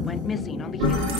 girl went missing on the heels.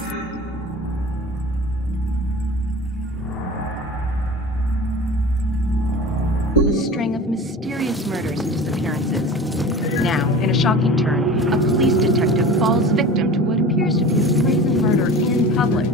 A string of mysterious murders and disappearances. Now, in a shocking turn, a police detective falls victim to what appears to be a brazen murder in public.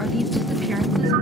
Are these disappearances?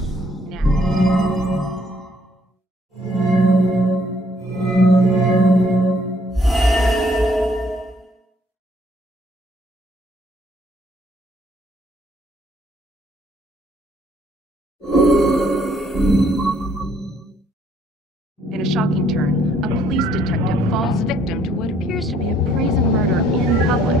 In a shocking turn, a police detective falls victim to what appears to be a brazen murder in public.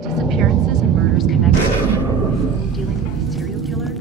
Disappearances and murders connected. Dealing with a serial killer?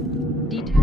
Details?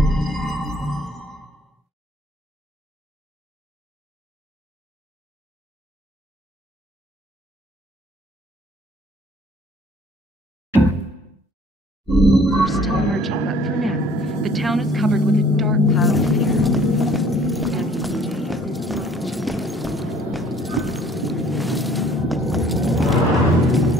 They're still emerging, but for now, the town is covered with a dark cloud of fear.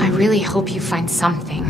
I really hope you find something.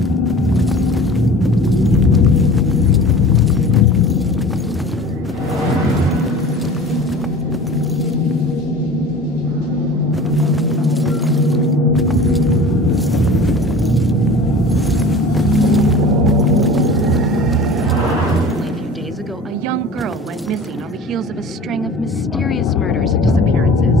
Heels of a string of mysterious murders and disappearances.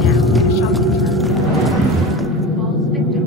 Now, in a shocking turn, falls victim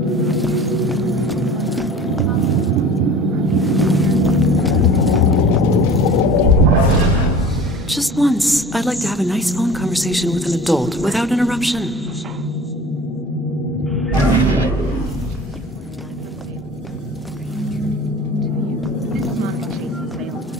to... Just once, I'd like to have a nice phone conversation with an adult without interruption.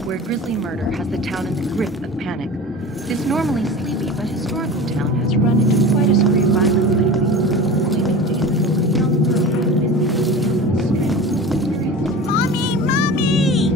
Where grisly murder has the town in the grip of panic. This normally sleepy but historical town has run into quite a spree of violence lately. Mommy! Mommy!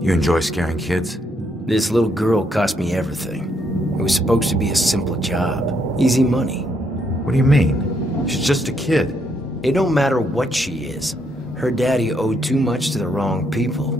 You enjoy scaring kids? This little girl cost me everything. It was supposed to be a simple job. Easy money. What do you mean? She's just a kid. It don't matter what she is. Her daddy owed too much to the wrong people.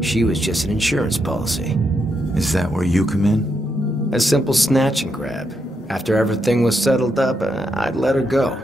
She was just an insurance policy. Is that where you come in? A simple snatch and grab. After everything was settled up, I'd let her go.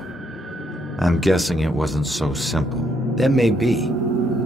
I'm guessing it wasn't so simple. That may be.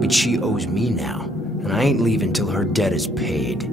But she owes me now, and I ain't leaving till her debt is paid.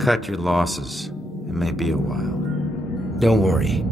Cut your losses. It may be a while. Don't worry.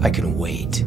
I can wait.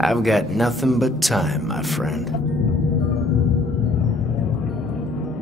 I've got nothing but time, my friend.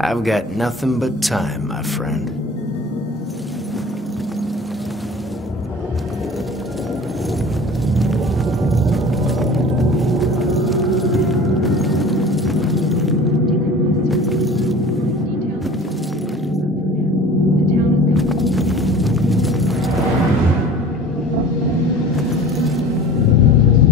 I've got nothing but time, my friend.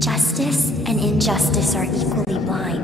Justice and injustice are equally blind.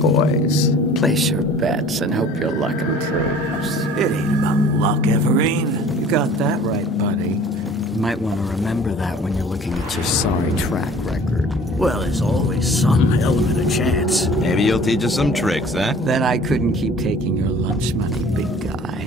Boys, place your bets and hope your luck improves. It ain't about luck, Everine. You got that right, buddy. You might want to remember that when you're looking at your sorry track record. Well, there's always some element of chance. Maybe you'll teach us some tricks, huh? Then I couldn't keep taking your lunch money, big guy.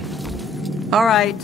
All right.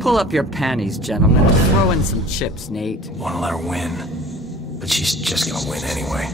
Pull up your panties, gentlemen. Throw in some chips, Nate. Wanna let her win, but she's just gonna win anyway.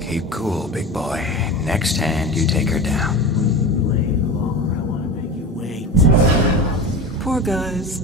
Keep cool, big boy. Next hand, you take her down. I want to make you wait. Poor guys.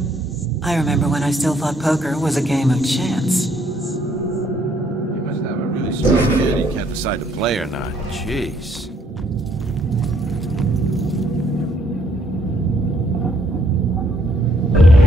I remember when I still thought poker was a game of chance. You must have a really smart kid. He can't decide to play or not. Jeez.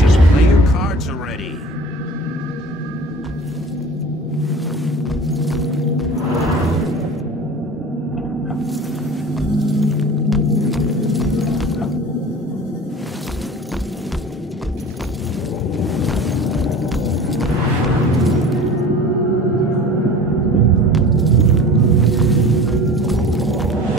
Just play your cards already.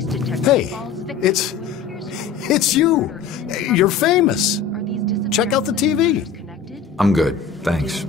police detective Hey, falls victim it's to what appears to be it's you. murder. You're famous. Are these Check out the disappearing TV. connected? I'm good, thanks.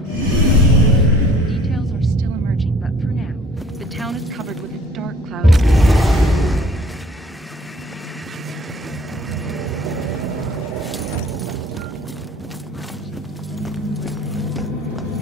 Details are still emerging, but for now, the town is covered with a dark cloud of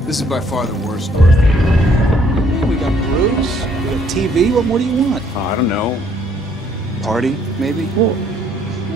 This is by far the worst birthday. We got brews, we got TV. What more do you want? I don't know. Party, maybe? Well,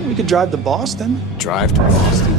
we could drive to Boston. Drive to Boston?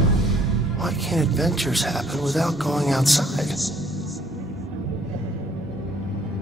Why can't adventures happen without going outside?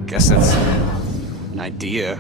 Guess that's an idea.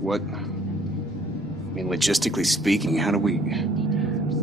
What? I mean, logistically speaking, how do we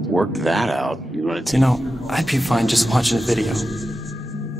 work that out? You want to? You know, I'd be fine just watching a video.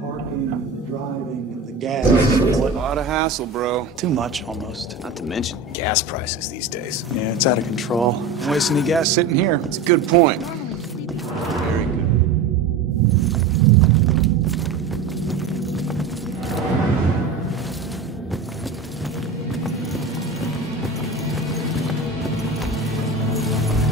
Parking, driving, the gas. A lot of hassle, bro. Too much, almost. Not to mention gas prices these days. Yeah, it's out of control. Don't waste any gas sitting here. That's a good point. Very good.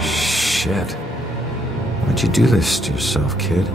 Shit. Why'd you do this to yourself, kid?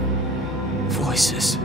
Voices.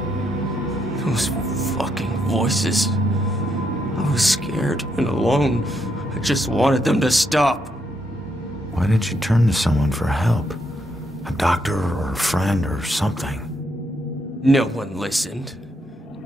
Those fucking voices. I was scared and alone. I just wanted them to stop. Why didn't you turn to someone for help? A doctor or a friend or something? No one listened.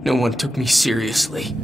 No one took me seriously.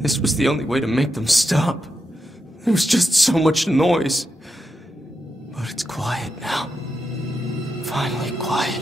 This was the only way to make them stop. There was just so much noise. But it's quiet now. Finally quiet.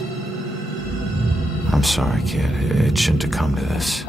I'm sorry, kid. It shouldn't have come to this.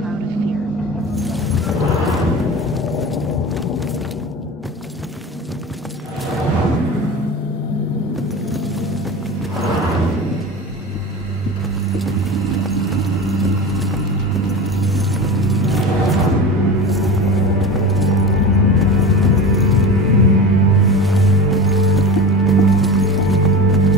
cloud of fear.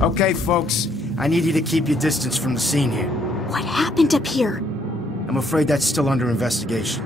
Okay, folks. I need you to keep your distance from the scene here. What happened up here? I'm afraid that's still under investigation.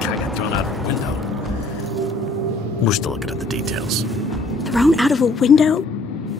Guy got thrown out of a window. We're still looking at the details. Thrown out of a window?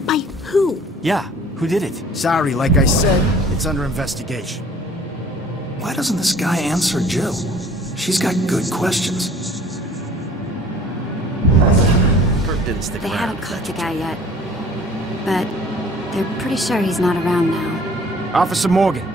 By who? Yeah, who did it? Sorry, like I said, it's under investigation. Why doesn't this guy answer Jill? She's got good questions. Perp didn't stick They around. haven't caught the guy yet. But they're pretty sure he's not around now. Officer Morgan.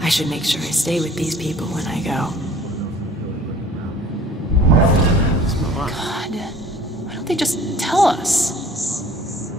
I should make sure I stay with these people when I go. God, why don't they just tell us?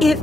If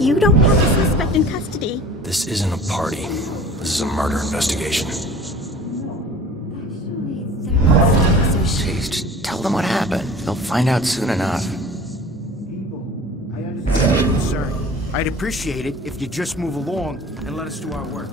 you don't have the suspect in custody... This isn't a party. This is a murder investigation. Jeez, just tell them what happened. They'll find out soon enough. I understand your concern. I'd appreciate it if you just move along and let us do our work.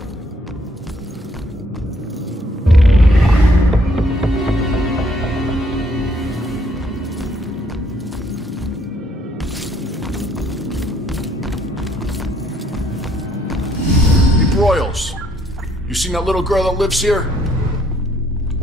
You seen that little girl that lives here?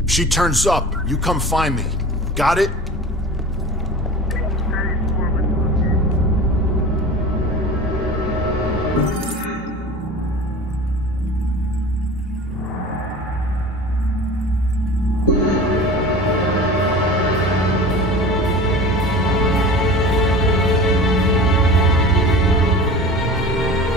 If she turns up, you come find me. Got it?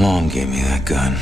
Mom gave me that gun.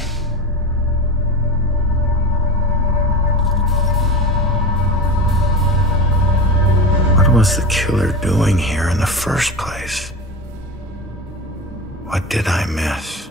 What was the killer doing here in the first place? What did I miss?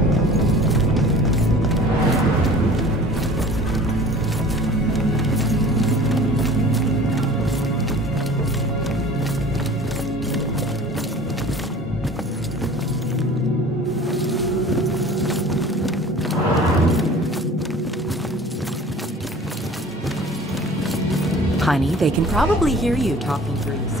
Honey, they can probably hear you talking through this.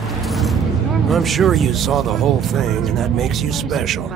I'm sure you saw the whole thing, and that makes you special.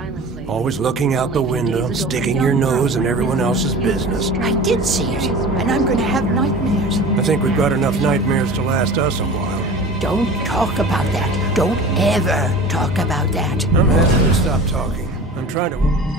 Always looking out the window, sticking your nose in everyone else's business. I did see it, and I'm gonna have nightmares. I think we've got enough nightmares to last us a while. Don't talk about that. Don't ever talk about that. I'm happy to stop talking. I'm trying to...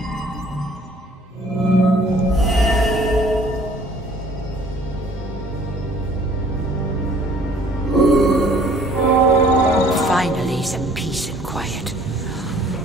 Finally, some peace and quiet.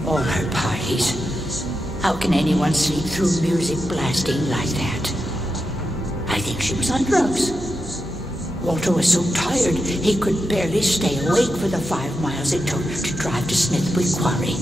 All her parties. How can anyone sleep through music blasting like that? I think she was on drugs. Walter was so tired he could barely stay awake for the 5 miles it took to drive to Smithwick Quarry.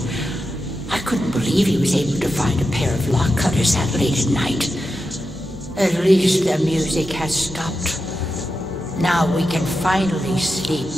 I couldn't believe he was able to find a pair of lock cutters that late at night. At least the music has stopped. Now we can finally sleep.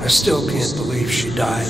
I still can't believe she died.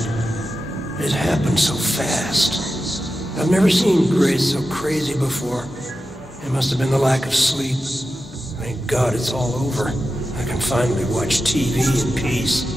It happened so fast. I've never seen Grace so crazy before. It must have been the lack of sleep. Thank God it's all over. I can finally watch TV in peace.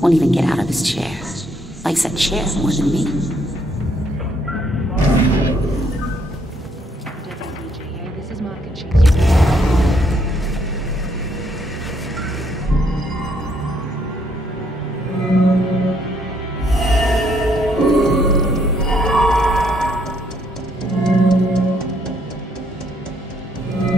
Won't even get out of his chair. Likes that chair more than me. This is Monica Chase.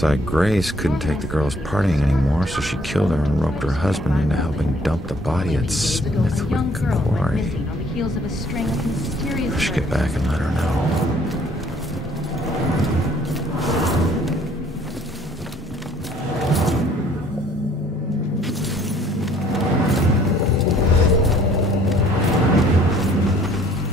Looks like Grace couldn't take the girls partying anymore, so she killed her and roped her husband into helping dump the body at Smithwick Quarry. I should get back and let her know.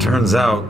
Turns out,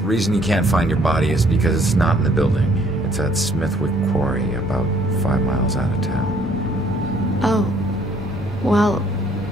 the reason you can't find your body is because it's not in the building. It's at Smithwick Quarry, about 5 miles out of town. Oh. Well,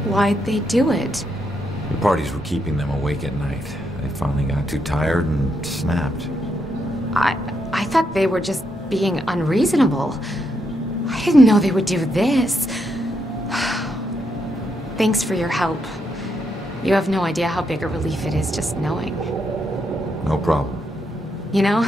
why'd they do it? The parties were keeping them awake at night. They finally got too tired and snapped. I thought they were just being unreasonable. I didn't know they would do this. Thanks for your help. You have no idea how big a relief it is just knowing. No problem. You know,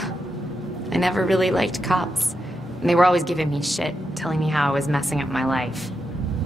I never really liked cops. And they were always giving me shit, telling me how I was messing up my life.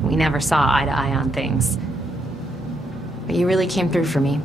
We never saw eye to eye on things. But you really came through for me.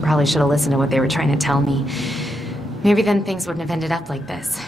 Probably should have listened to what they were trying to tell me. Maybe then things wouldn't have ended up like this.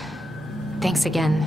Thanks again.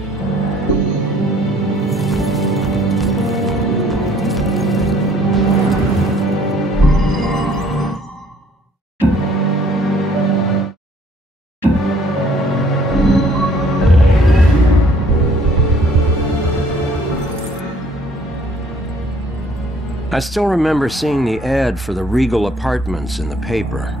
I still remember seeing the ad for the Regal Apartments in the paper.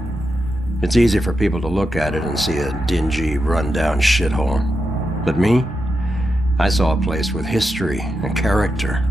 It's easy for people to look at it and see a dingy, run-down shithole. But me? I saw a place with history and character.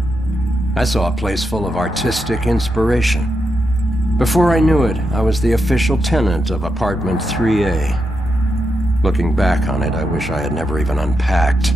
I saw a place full of artistic inspiration. Before I knew it, I was the official tenant of apartment 3A. Looking back on it, I wish I had never even unpacked.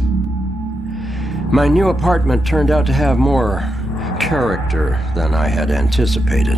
My new apartment turned out to have more character than I had anticipated.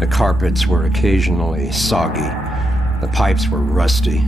The carpets were occasionally soggy, the pipes were rusty,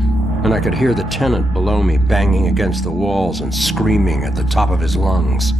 and I could hear the tenant below me banging against the walls and screaming at the top of his lungs.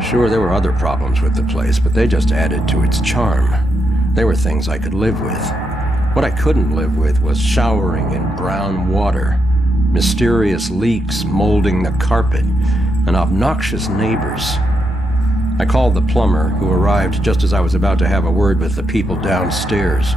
Sure, there were other problems with the place, but they just added to its charm. They were things I could live with. What I couldn't live with was showering in brown water, mysterious leaks molding the carpet, and obnoxious neighbors. I called the plumber, who arrived just as I was about to have a word with the people downstairs.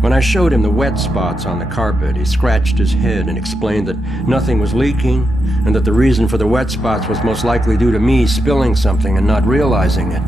When I showed him the wet spots on the carpet, he scratched his head and explained that nothing was leaking, and that the reason for the wet spots was most likely due to me spilling something and not realizing it.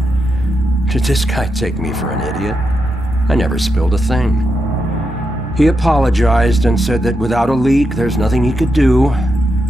Did this guy take me for an idiot? I never spilled a thing. He apologized and said that without a leak, there's nothing he could do,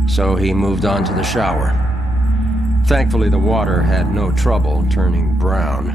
so he moved on to the shower. Thankfully, the water had no trouble turning brown.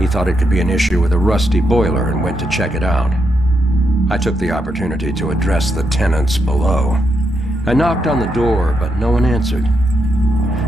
He thought it could be an issue with a rusty boiler and went to check it out. I took the opportunity to address the tenants below. I knocked on the door, but no one answered.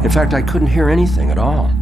In fact, I couldn't hear anything at all.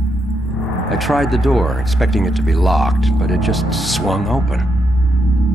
I tried the door, expecting it to be locked, but it just swung open.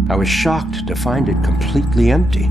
I was shocked to find it completely empty.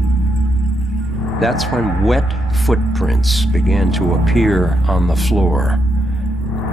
That's when wet footprints began to appear on the floor.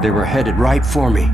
They were headed right for me.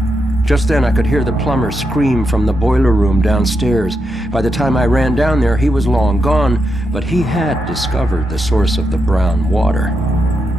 Just then, I could hear the plumber scream from the boiler room downstairs. By the time I ran down there, he was long gone, but he had discovered the source of the brown water.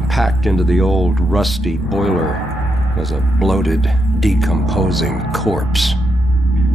Packed into the old, rusty boiler was a bloated, decomposing corpse.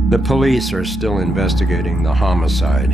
The police are still investigating the homicide,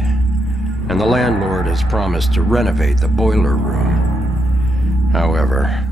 and the landlord has promised to renovate the boiler room. However,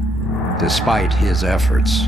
despite his efforts,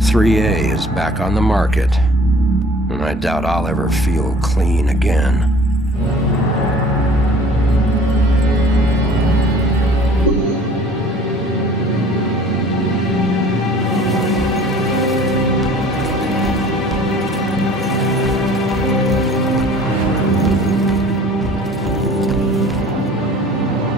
3A is back on the market, and I doubt I'll ever feel clean again.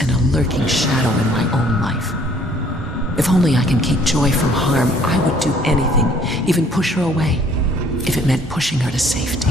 And a lurking shadow in my own life. If only I can keep Joy from harm, I would do anything, even push her away, if it meant pushing her to safety.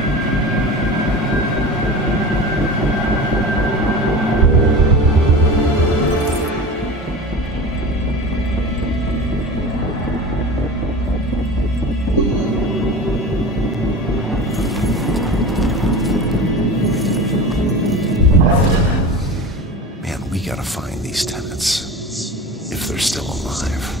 gotta find these tenants. If they're still alive.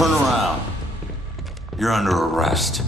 Turn around. You're under arrest.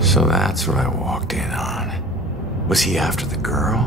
So that's what I walked in on. Was he after the girl?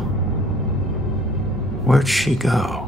Where'd she go?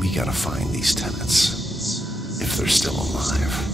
We gotta find these tenants, if they're still alive.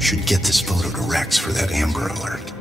Should get this photo to Rex for that Amber Alert.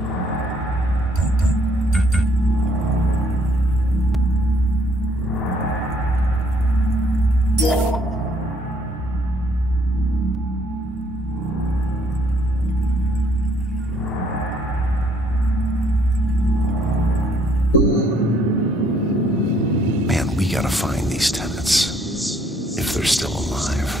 Man, we gotta find these tenants, if they're still alive.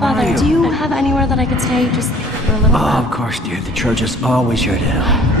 Father, do you have anywhere that I could stay just for a little bit? Oh, of course, dear. The church is always here to help.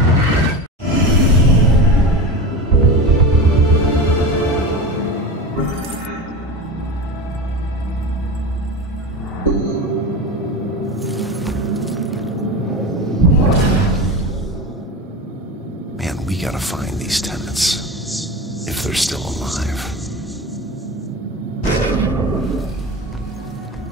gotta find these tenants. If they're still alive.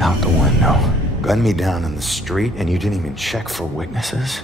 Out the window. Gun me down in the street and you didn't even check for witnesses?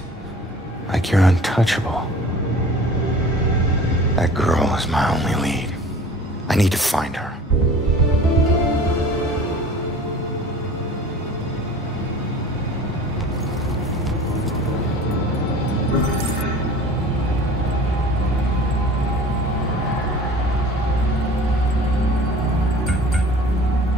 Like you're untouchable. That girl is my only lead. I need to find her.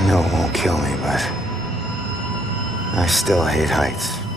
I know it won't kill me, but I still hate heights.